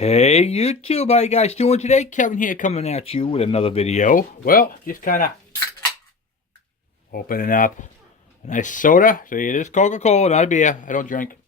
Hey YouTube, how you guys doing today? Kevin here coming at you with another video. Well, just kind of opening up a nice soda. See, it is Coca-Cola, not a beer. I don't drink.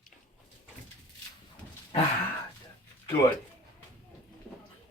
Good.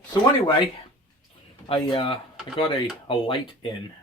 So anyway, I got a light in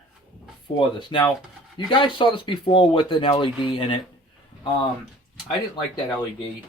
for this. Now, you guys saw this before with an LED in it. I didn't like that LED.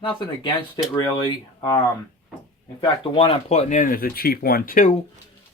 Nothing against it really. In fact, the one I'm putting in is a cheap one too.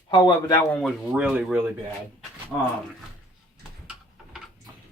However, that one was really, really bad. Not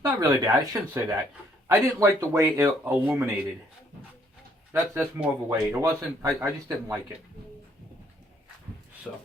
really bad. I shouldn't say that. I didn't like the way it illuminated. That's more of a way. It wasn't. I just didn't like it. So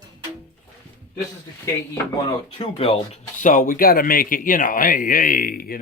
this is the Ke102 build. So we got to make it. Hey.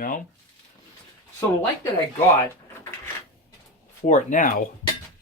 So the light that I got for it now,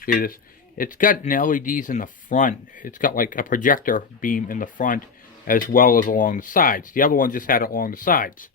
see this, it's got LEDs in the front. It's got like a projector beam in the front as well as along the sides. The other one just had it along the sides,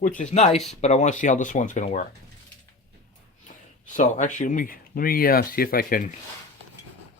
which is nice, but I want to see how this one's going to work. So actually, let me see if I can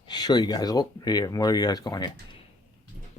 show you guys. Oh, here, where are you guys going here?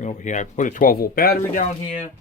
Over here, I put a 12-volt battery down here.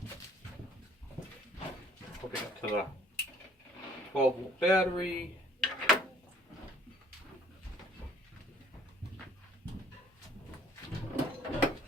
Hook it up to the 12-volt battery.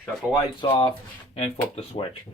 Shut the lights off and flip the switch.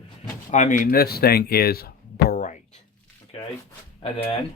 I mean, this thing is bright. Okay? And then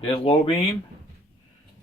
there's low beam.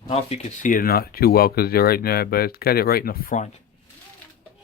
I don't know if you can see it not too well because they're right in there, but it's got it right in the front.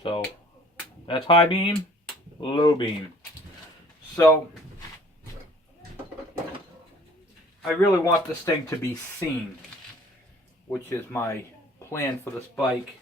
So that's high beam, low beam. So I really want this thing to be seen, which is my plan for this bike.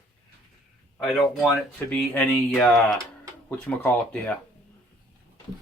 I don't want it to be any, whatchamacallit there.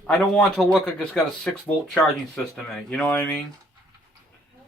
I don't want it to look like it's got a 6-volt charging system in it, you know what I mean?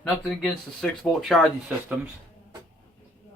Nothing against the 6-volt charging systems,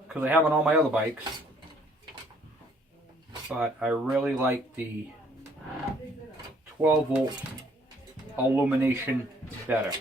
because I have on all my other bikes. But I really like the 12-volt illumination better.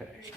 Okay.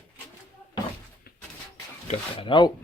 Got that out.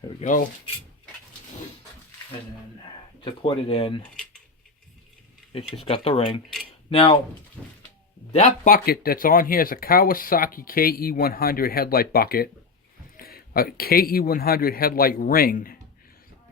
There we go. And then to put it in, it's just got the ring. Now, that bucket that's on here is a Kawasaki Ke100 headlight bucket. A Ke100 headlight ring.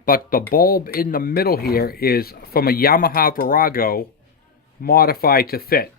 But the bulb in the middle here is from a Yamaha Virago modified to fit.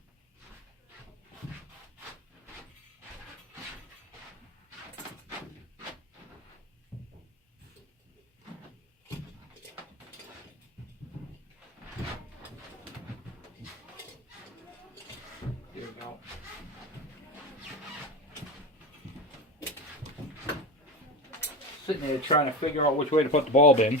Sitting there trying to figure out which way to put the bulb in.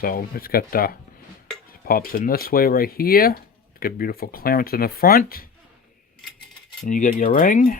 So it's got the, it pops in this way right here. It's got beautiful clearance in the front. And you get your ring.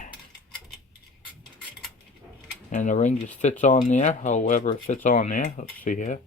And the ring just fits on there, however it fits on there. Let's see here.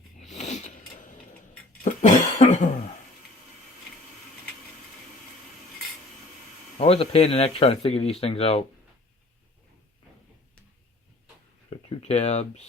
Always a pain in the neck trying to figure these things out. So 2 tabs.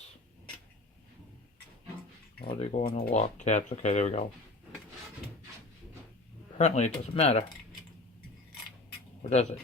Oh, they go on the lock tabs. Okay, there we go. Apparently it doesn't matter. Or does it?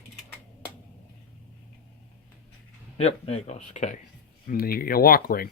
Yep, there it goes. Okay. And then you get your lock ring.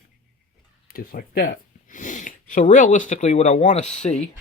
Just like that. So realistically, what I want to see...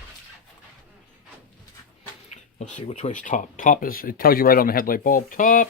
Let's see, which way's top? Top is, it tells you right on the headlight bulb, top.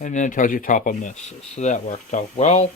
And then it tells you top on this. So that worked out well.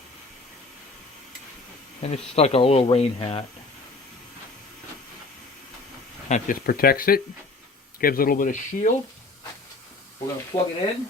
And it's just like a little rain hat. That just protects it. Gives it a little bit of shield. We're going to plug it in.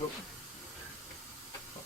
Oh.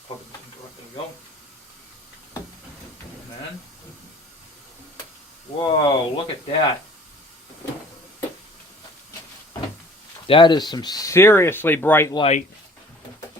Plug it in. There we go. And then. Whoa, look at that. That is some seriously bright light.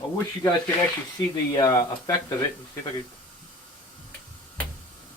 wish you guys could actually see the effect of it. Let's see if I could.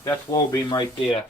That's low beam right there.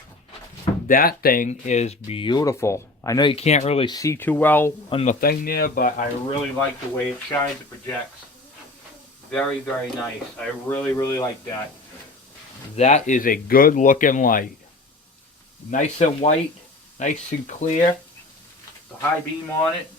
That thing is beautiful. I know you can't really see too well on the thing there, but I really like the way it shines and projects. Very, very nice. I really, really like that. That is a good looking light. Nice and white, nice and clear. The high beam on it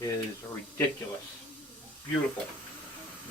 is ridiculous. Beautiful.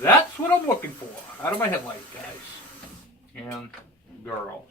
That's what I'm looking for out of my headlight, guys and girls.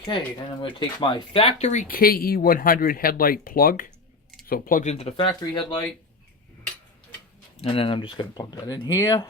Okay, and I'm going to take my factory Ke100 headlight plug. So it plugs into the factory headlight. And then I'm just going to plug that in here.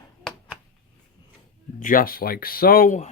Just like so.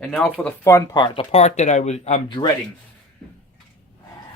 And now for the fun part, the part that I'm dreading.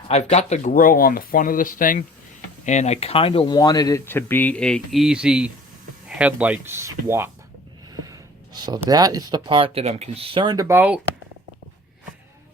I've got the grill on the front of this thing, and I kind of wanted it to be a easy headlight swap. So that is the part that I'm concerned about,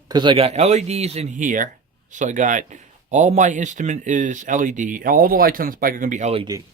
because I got LEDs in here. So I got all my instrument is LED. All the lights on this bike are going to be LED.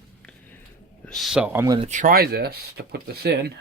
So I'm going to try this to put this in.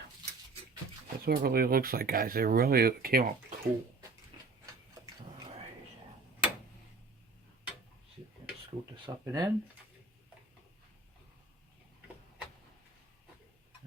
That's what it really looks like, guys. It really came out cool. Alright. See if we can scoot this up and in.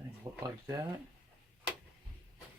And look like that.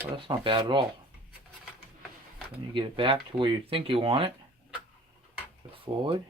Well, that's not bad at all. Then you get it back to where you think you want it. Put it forward.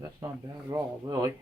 That's not bad at all, really,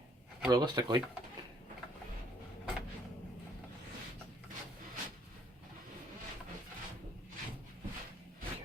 realistically.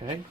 Okay.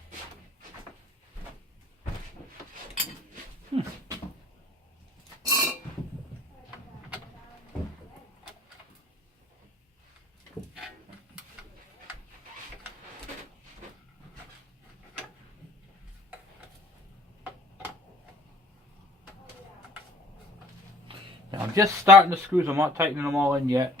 Now I'm just starting the screws. I'm not tightening them all in yet.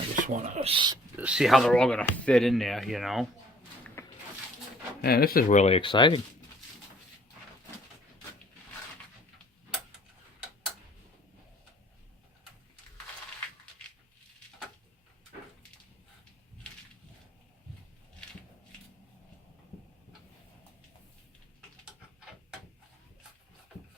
I just want to see how they're all going to fit in there, you know. Yeah, this is really exciting.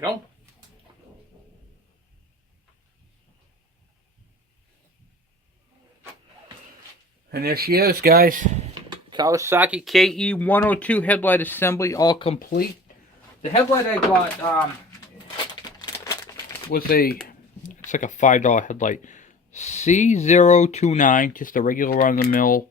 Go. And there she is, guys. Kawasaki Ke102 headlight assembly, all complete. The headlight I got was it's like a $5 headlight. C029, just a regular run-of-the-mill,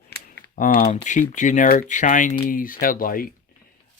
cheap, generic Chinese headlight.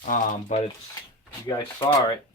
But it's, you guys saw it.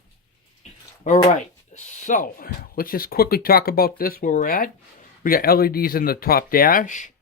Alright, so let's just quickly talk about this, where we're at. We got LEDs in the top dash,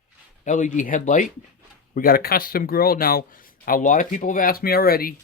LED headlight. We got a custom grill. Now, a lot of people have asked me already,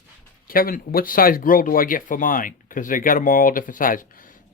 Kevin, what size grill do I get for mine? Because they got them all different size.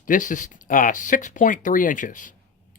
This is 6.3 inches.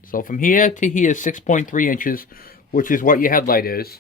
So from here to here is 6.3 inches, which is what your headlight is.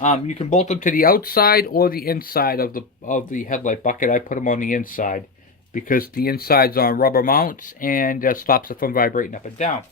You can bolt them to the outside or the inside of the headlight bucket. I put them on the inside, because the inside's on rubber mounts and stops it from vibrating up and down.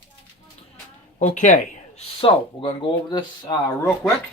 Okay, so we're going to go over this real quick,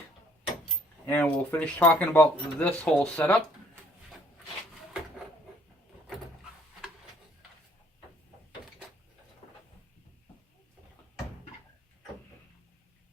and we'll finish talking about this whole setup.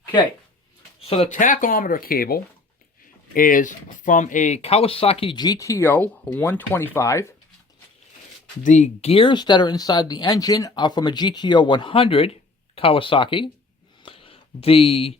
Okay, so the tachometer cable is from a Kawasaki GTO 125. The gears that are inside the engine are from a GTO 100 Kawasaki. The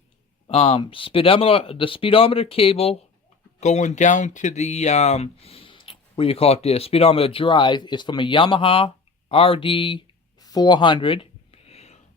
speedometer cable going down to the what do you call it, the speedometer drive is from a Yamaha RD 400.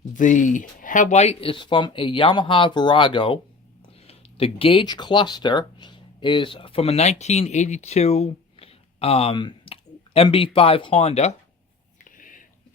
The headlight is from a Yamaha Virago. The gauge cluster is from a 1982 MB5 Honda.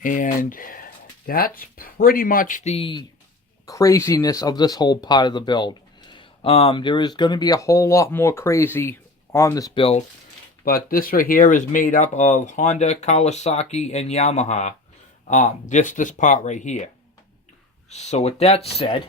And that's pretty much the craziness of this whole part of the build. There is going to be a whole lot more crazy on this build. But this right here is made up of Honda, Kawasaki, and Yamaha. Just this part right here. So with that said,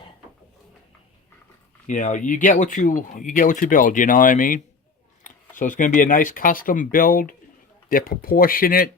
you know, you get what you build, you know what I mean? So it's going to be a nice custom build. They're proportionate.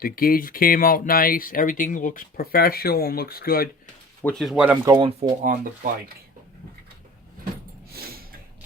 The gauge came out nice. Everything looks professional and looks good, which is what I'm going for on the bike.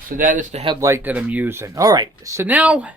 So that is the headlight that I'm using. Alright, so now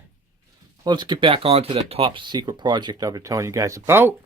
let's get back on to the top secret project I've been telling you guys about.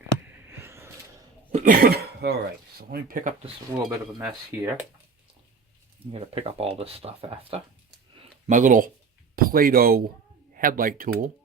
Alright, so let me pick up this little bit of a mess here. I'm going to pick up all this stuff after. My little Play-Doh headlight tool.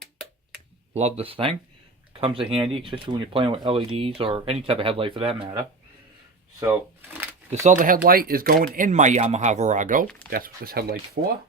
Love this thing. Comes in handy, especially when you're playing with LEDs or any type of headlight for that matter. So, this other headlight is going in my Yamaha Virago. That's what this headlight's for.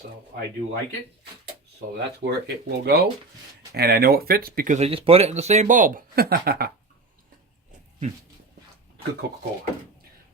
So, I do like it. So, that's where it will go. And I know it fits because I just put it in the same bulb. Good Coca-Cola.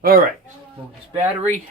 Alright, move this battery.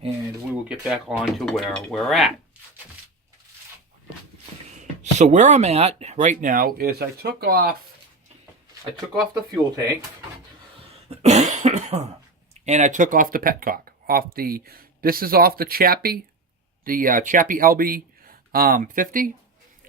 And we will get back on to where we're at. So where I'm at right now is I took off the fuel tank. And I took off the petcock. This is off the Chappie. The Chappie LB 50.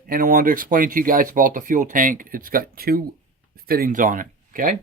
And I wanted to explain to you guys about the fuel tank. It's got two fittings on it. Okay?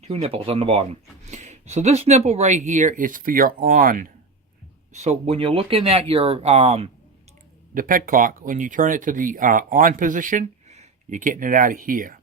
Two nipples on the bottom. So this nipple right here is for your on. So when you're looking at your the petcock, when you turn it to the on position, you're getting it out of here.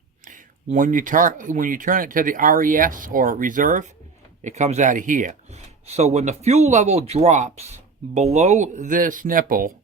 When you turn it to the RES or reserve, it comes out of here. So when the fuel level drops below this nipple,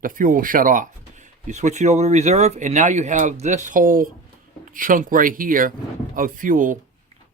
the fuel will shut off. You switch it over to reserve, and now you have this whole chunk right here of fuel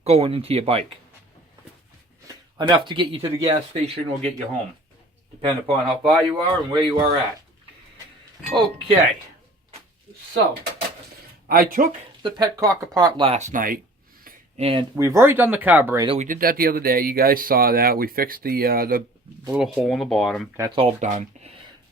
going into your bike. Enough to get you to the gas station or get you home, depending upon how far you are and where you are at. Okay, so I took the petcock apart last night, and we've already done the carburetor. We did that the other day. You guys saw that. We fixed the little hole in the bottom. That's all done.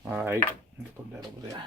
All right, let me put that over there.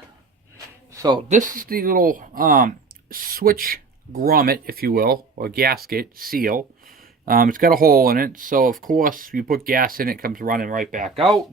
So this is the little switch grommet, if you will, or gasket seal. It's got a hole in it, so of course you put gas in it, comes running right back out.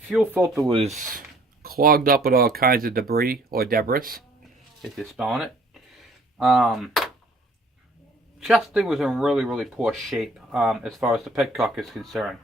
Fuel filter was clogged up with all kinds of debris, or debris, if you're spelling it. Chest thing was in really, really poor shape as far as the petcock is concerned.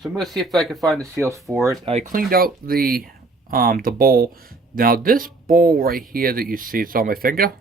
So I'm going to see if I can find the seals for it. I cleaned out the bowl. Now this bowl right here that you see, it's on my finger.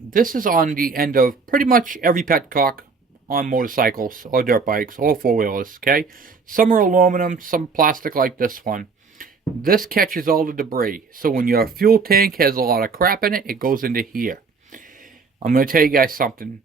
This is on the end of pretty much every petcock on motorcycles or dirt bikes or four-wheelers, okay? Some are aluminum, some plastic like this one. This catches all the debris. So when your fuel tank has a lot of crap in it, it goes into here. I'm going to tell you guys something.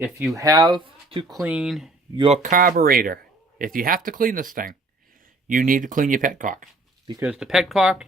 If you have to clean your carburetor, if you have to clean this thing, you need to clean your petcock. Because the petcock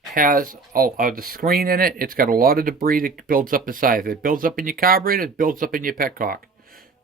has the screen in it. It's got a lot of debris that builds up inside. If it builds up in your carburetor, it builds up in your petcock.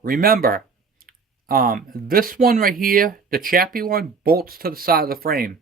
Remember, this one right here, the Chappie one, bolts to the side of the frame.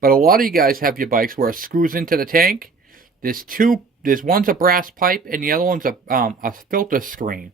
But a lot of you guys have your bikes where it screws into the tank. There's one's a brass pipe and the other one's a filter screen.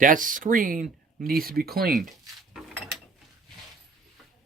That screen needs to be cleaned.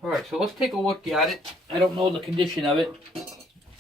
Alright, so let's take a look at it. I don't know the condition of it.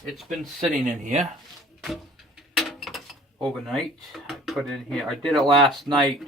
It's been sitting in here overnight. I put it in here. I did it last night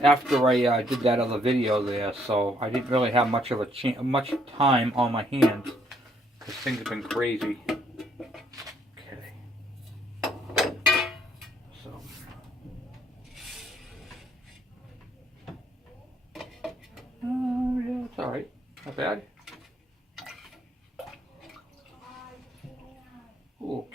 after I did that other video there, so I didn't really have much time on my hands because things have been crazy. Okay. So. Yeah, it's alright. Not bad.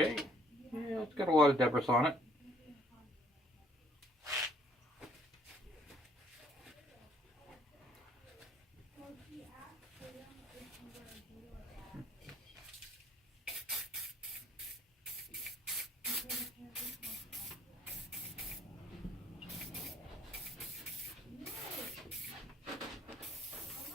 Okay. Yeah, it's got a lot of debris on it.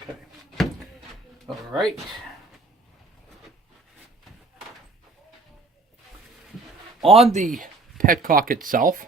Okay. All right. On the petcock itself,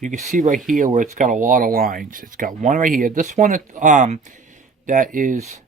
you can see right here where it's got a lot of lines. It's got one right here. This one that is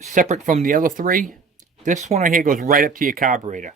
separate from the other three. This one right here goes right up to your carburetor.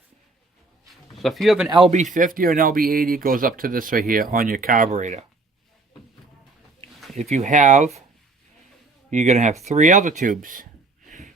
So if you have an LB50 or an LB80, it goes up to this right here on your carburetor. If you have, you're going to have three other tubes.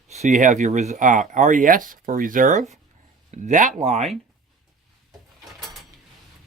So you have your RES for reserve. That line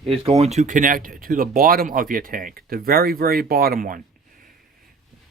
is going to connect to the bottom of your tank, the very, very bottom one.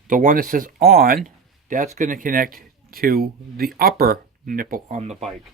The one that says on, that's going to connect to the upper nipple on the bike.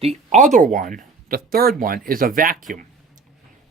The other one, the third one, is a vacuum.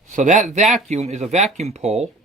So that vacuum is a vacuum pole,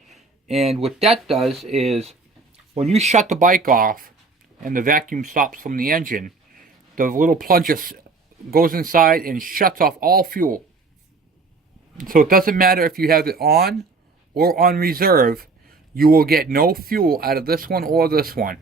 and what that does is when you shut the bike off and the vacuum stops from the engine, the little plunger goes inside and shuts off all fuel. So it doesn't matter if you have it on or on reserve, you will get no fuel out of this one or this one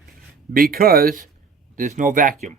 because there's no vacuum.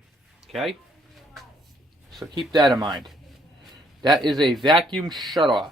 Okay? So keep that in mind. That is a vacuum shutoff.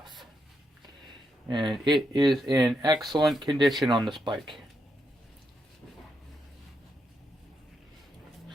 And it is in excellent condition on this bike.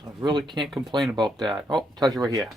So I really can't complain about that. Oh, it tells you right here.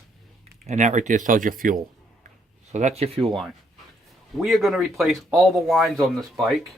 And that right there tells you fuel. So that's your fuel line. We are going to replace all the lines on this bike.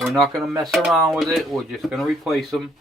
We're not going to mess around with it. We're just going to replace them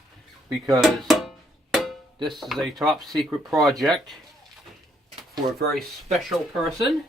because this is a top secret project for a very special person.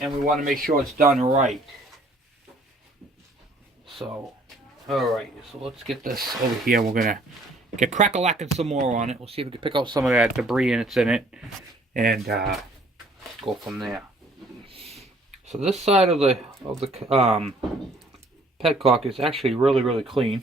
And we want to make sure it's done right. So, alright. So let's get this over here. We're going to get crack-a-lacking some more on it. We'll see if we can pick out some of that debris that's in it. And go from there. So this side of the petcock is actually really, really clean.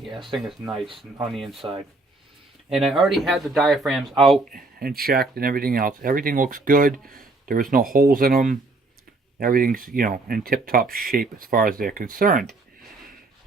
Yeah, this thing is nice on the inside. And I already had the diaphragms out and checked and everything else. Everything looks good. There is no holes in them. Everything's, you know, in tip-top shape as far as they're concerned.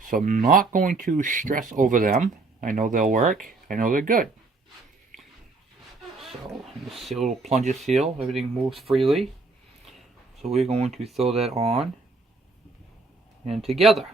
So I'm not going to stress over them. I know they'll work. I know they're good. So, this little plunger seal, everything moves freely. So we're going to throw that on and together.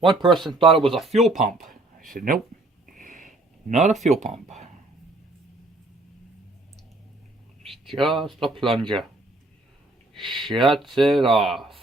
One person thought it was a fuel pump. I said, nope, not a fuel pump. It's just a plunger. Shuts it off.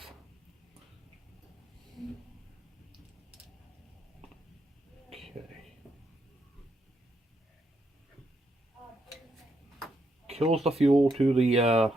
Kills the fuel to the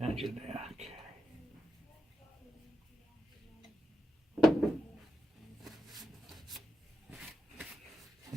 engine there. Okay.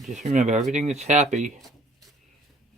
Just remember, everything that's happy,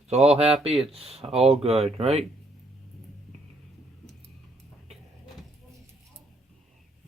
it's all happy, it's all good, right? Okay.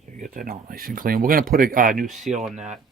So get that all nice and clean. We're going to put a new seal on that.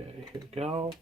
Okay, here we go.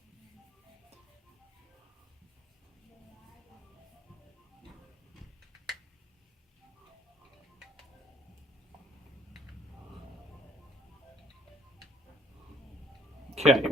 Okay.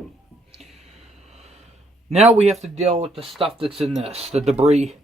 Now we have to deal with the stuff that's in this, the debris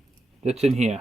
that's in here.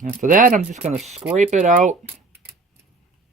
And for that, I'm just going to scrape it out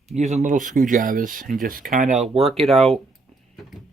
using little screwdrivers and just kind of work it out,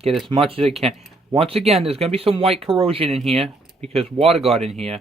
get as much as I can. Once again, there's going to be some white corrosion in here because water got in here,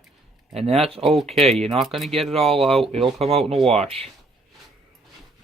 and that's okay. You're not going to get it all out. It'll come out in the wash.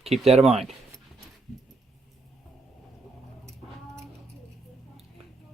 Keep that in mind.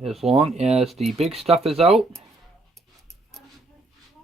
As long as the big stuff is out,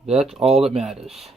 that's all that matters.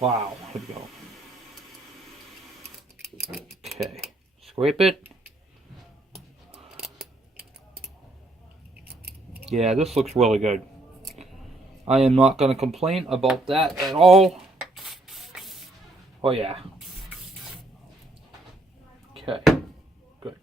Wow, here we go. Okay, scrape it. Yeah, this looks really good. I am not going to complain about that at all. Oh yeah. Okay, good.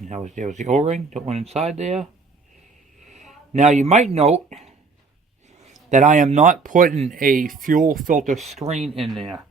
Now there was the O-ring that went inside there. Now you might note that I am not putting a fuel filter screen in there.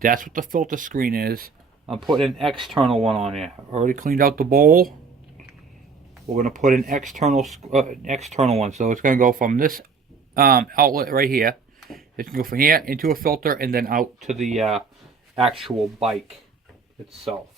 That's what the filter screen is. I'm putting an external one on there. Already cleaned out the bowl. We're going to put an external one. So it's going to go from this outlet right here. It's going to go from here into a filter and then out to the actual bike itself.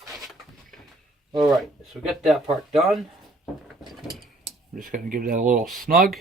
Alright, so we got that part done. I'm just going to give that a little snug.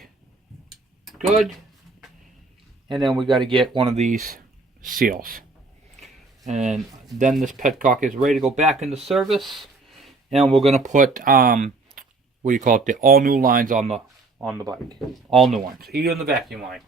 Good. And then we got to get one of these seals. And then this petcock is ready to go back into service. And we're going to put, what do you call it, the all new lines on the bike. All new ones, even the vacuum line.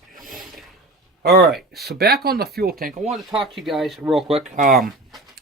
Alright, so back on the fuel tank, I wanted to talk to you guys real quick. I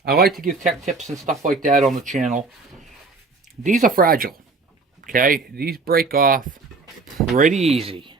like to give tech tips and stuff like that on the channel. These are fragile. Okay, these break off pretty easy.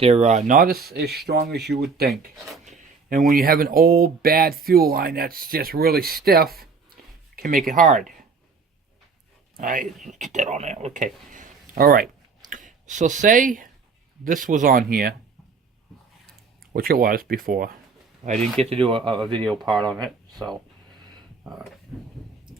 They're not as strong as you would think. And when you have an old, bad fuel line that's just really stiff, it can make it hard. Alright, let's get that on there. Okay. Alright. So say this was on here, which it was before. I didn't get to do a video part on it, so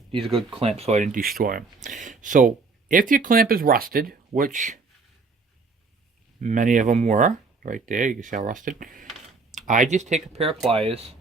these are good clamps so I didn't destroy them. So if your clamp is rusted, which many of them were, right there, you can see how rusted. I just take a pair of pliers,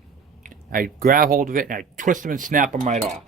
I grab hold of it, and I twist them and snap them right off.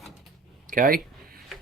Okay?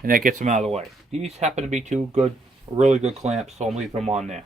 And that gets them out of the way. These happen to be two good, really good clamps, so I'm leaving them on there.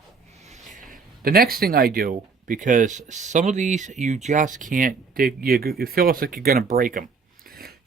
The next thing I do, because some of these you just can't, you feel like you're going to break them.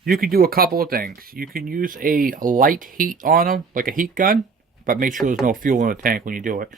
You can do a couple of things. You can use a light heat on them, like a heat gun, but make sure there's no fuel in the tank when you do it.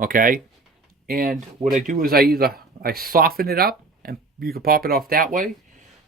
Okay? And what I do is I soften it up, and you can pop it off that way.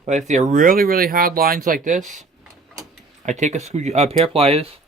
But if they're really, really hard lines like this, I take a pair of pliers,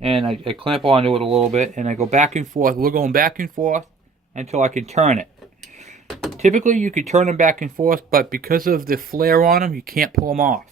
and I clamp onto it a little bit, and I go back and forth. We're going back and forth until I can turn it. Typically, you can turn them back and forth, but because of the flare on them, you can't pull them off.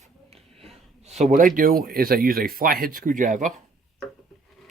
So what I do is I use a flathead screwdriver.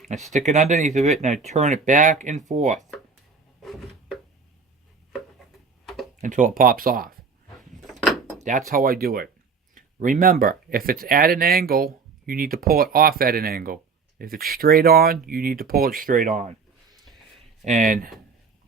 I stick it underneath of it, and I turn it back and forth until it pops off. That's how I do it. Remember, if it's at an angle, you need to pull it off at an angle. If it's straight on, you need to pull it straight on. And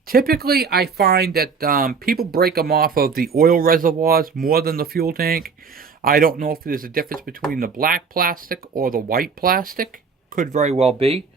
typically, I find that people break them off of the oil reservoirs more than the fuel tank. I don't know if there's a difference between the black plastic or the white plastic. Could very well be.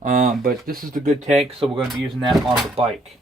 But this is the good tank, so we're going to be using that on the bike.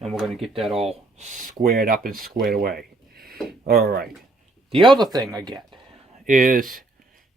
And we're going to get that all squared up and squared away. Alright. The other thing I get is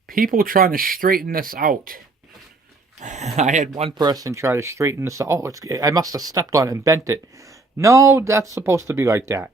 people trying to straighten this out. I had one person try to straighten this out. Oh, I must have stepped on it and bent it. No, that's supposed to be like that.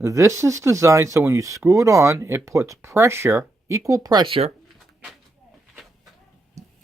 This is designed so when you screw it on, it puts pressure, equal pressure,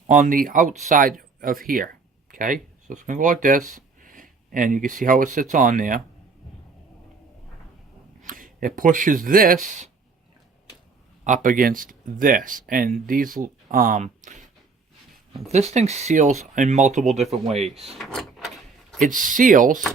on the outside of here. Okay? So it's going to go like this. And you can see how it sits on there. It pushes this up against this. And these, this thing seals in multiple different ways. It seals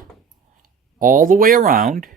all the way around.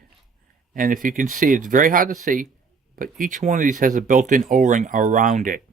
And if you can see, it's very hard to see. But each one of these has a built-in O-ring around it.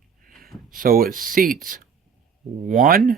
So it seats 1,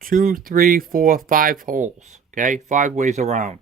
2, 3, 4, 5 holes. Okay, 5 ways around.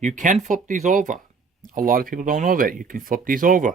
You can flip these over. A lot of people don't know that. You can flip these over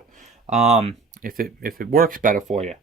if it works better for you.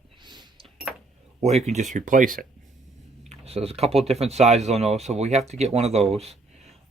Or you can just replace it. So there's a couple of different sizes on those. So we have to get one of those.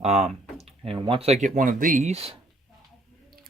And once I get one of these,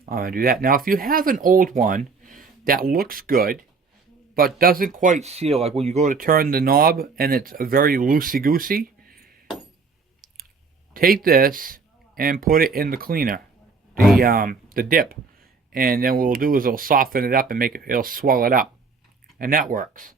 I'm going to do that. Now, if you have an old one that looks good, but doesn't quite seal, like when you go to turn the knob and it's very loosey-goosey, take this and put it in the cleaner, the dip. And then what we'll do is it'll soften it up and it'll swell it up. And that works.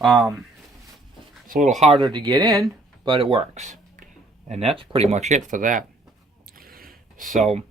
It's a little harder to get in, but it works. And that's pretty much it for that. So,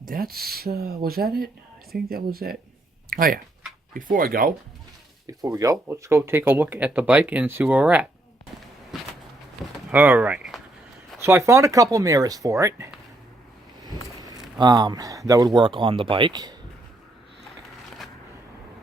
that's, was that it? I think that was it. Oh yeah, before we go, let's go take a look at the bike and see where we're at. Alright, so I found a couple mirrors for it. That would work on the bike.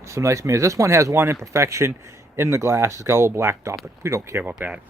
Some nice mirrors. This one has one imperfection in the glass. It's got a little black dot, but we don't care about that.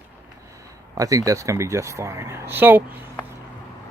I think that's going to be just fine. So,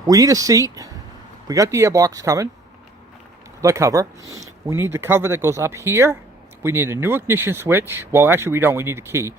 we need a seat. We got the airbox coming. The cover. We need the cover that goes up here. We need a new ignition switch. Well, actually we don't. We need the key.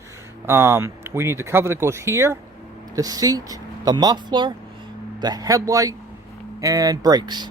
We need the cover that goes here. The seat. The muffler. The headlight. And brakes.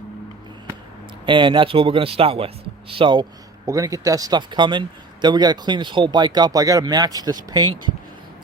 And that's what we're going to start with. So, we're going to get that stuff coming. Then we got to clean this whole bike up. I got to match this paint.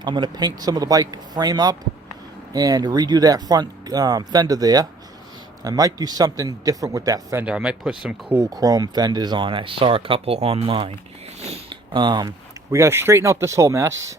I'm going to paint some of the bike frame up and redo that front fender there. I might do something different with that fender. I might put some cool chrome fenders on. I saw a couple online. We got to straighten out this whole mess.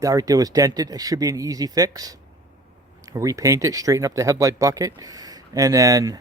That right there was dented. It should be an easy fix. Repaint it, straighten up the headlight bucket, and then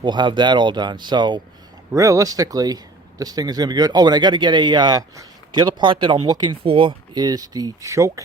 we'll have that all done. So, realistically, this thing is going to be good. Oh, and I got to get a... the other part that I'm looking for is the choke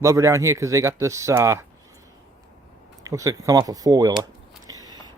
lever down here, because they got this, looks like it come off a four-wheeler.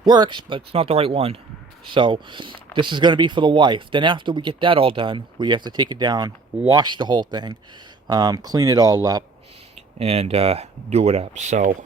Works, but it's not the right one. So, this is going to be for the wife. Then after we get that all done, we have to take it down, wash the whole thing, clean it all up, and do it up. So,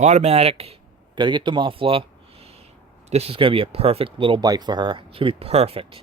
automatic, got to get the muffler. This is going to be a perfect little bike for her. It's going to be perfect.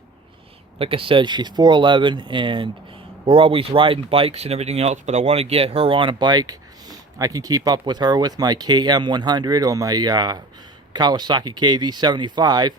Like I said, she's 4'11", and we're always riding bikes and everything else, but I want to get her on a bike. I can keep up with her with my KM100 or my Kawasaki KV75,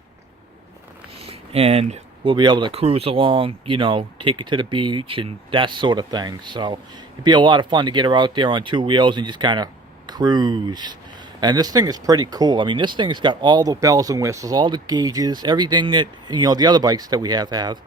and we'll be able to cruise along, you know, take it to the beach and that sort of thing. So it'd be a lot of fun to get her out there on two wheels and just kind of cruise. And this thing is pretty cool. I mean, this thing has got all the bells and whistles, all the gauges, everything that, you know, the other bikes that we have.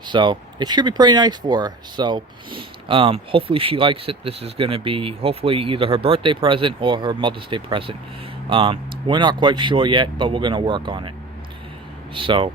So, it should be pretty nice for her. So, hopefully she likes it. This is going to be, hopefully, either her birthday present or her Mother's Day present. We're not quite sure yet, but we're going to work on it. So,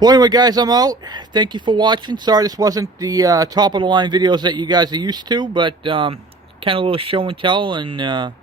well, anyway, guys, I'm out. Thank you for watching. Sorry this wasn't the top-of-the-line videos that you guys are used to, but kind of a little show and tell and a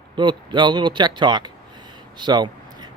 little tech talk. So,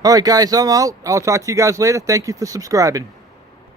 alright, guys, I'm out. I'll talk to you guys later. Thank you for subscribing.